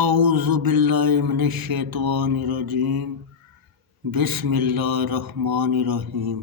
اعوذ باللہ من الشیطان الرجیم بسم اللہ الرحمن الرحیم۔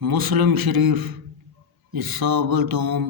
مسلم شریف اصحاب الدوم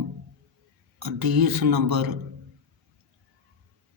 حدیث نمبر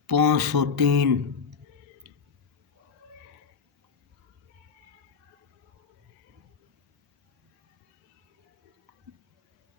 503۔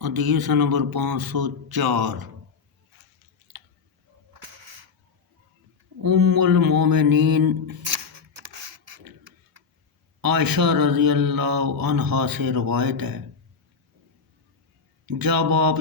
حدیث نمبر 504۔ ام المومنین عائشہ رضی اللہ عنہا سے روایت ہے، جب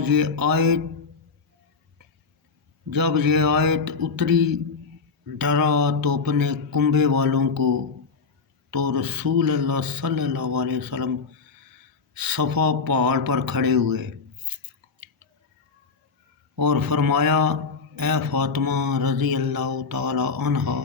یہ آیت اتری، ڈرا تو اپنے کنبے والوں کو، تو رسول اللہ صلی اللہ علیہ وسلم صفا پہاڑ پر کھڑے ہوئے اور فرمایا، اے فاطمہ رضی اللہ تعالی عنہا،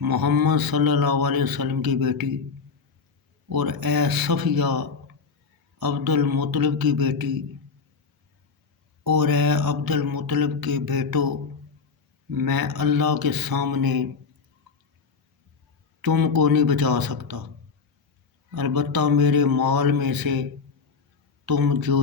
محمد صلی اللہ علیہ وسلم کی بیٹی، اور اے صفیہ عبد المطلب کی بیٹی، اور اے عبد المطلب کے بیٹو، میں اللہ کے سامنے تم کو نہیں بچا سکتا، البتہ میرے مال میں سے تم جو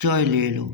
چاہے لے لو۔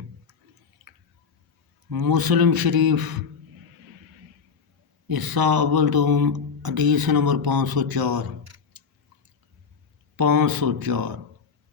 مسلم شریف اصحاب الدوم حدیث نمبر 504۔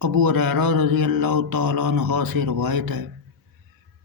ابو ہریرہ رضی اللہ تعالیٰ عنہ سے روایت ہے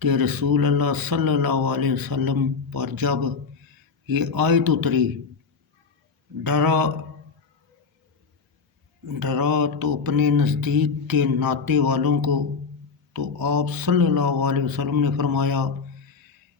کہ رسول اللہ صلی اللہ علیہ وسلم پر جب یہ آیت اتری، ڈرا تو اپنے نزدیک کے ناطے والوں کو، تو آپ صلی اللہ علیہ وسلم نے فرمایا،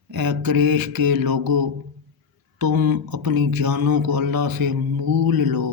اے قریش کے لوگو، تم اپنی جانوں کو اللہ سے مول لو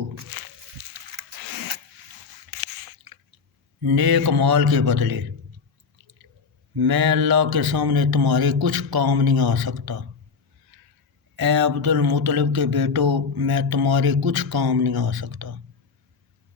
نیک مال کے بدلے، میں اللہ کے سامنے تمہارے کچھ کام نہیں آ سکتا۔ اے عبد المطلب کے بیٹو، میں تمہارے کچھ کام نہیں آ سکتا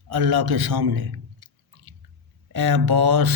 اللہ کے سامنے۔ اے عباس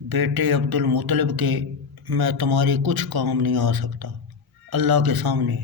بیٹے عبد المطلب کے، میں تمہارے کچھ کام نہیں آ سکتا اللہ کے سامنے۔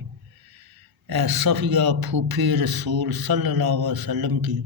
اے صفیہ پھوپھی رسول صلی اللہ علیہ وسلم کی،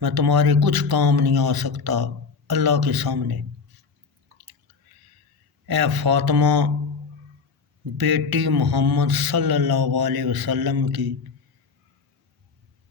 میں تمہارے کچھ کام نہیں آ سکتا اللہ کے سامنے۔ اے فاطمہ بیٹی محمد صلی اللہ علیہ وسلم کی،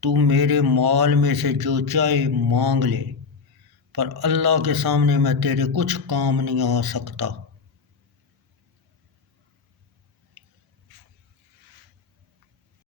تو میرے مال میں سے جو چاہے مانگ لے، پر اللہ کے سامنے میں تیرے کچھ کام نہیں آ سکتا۔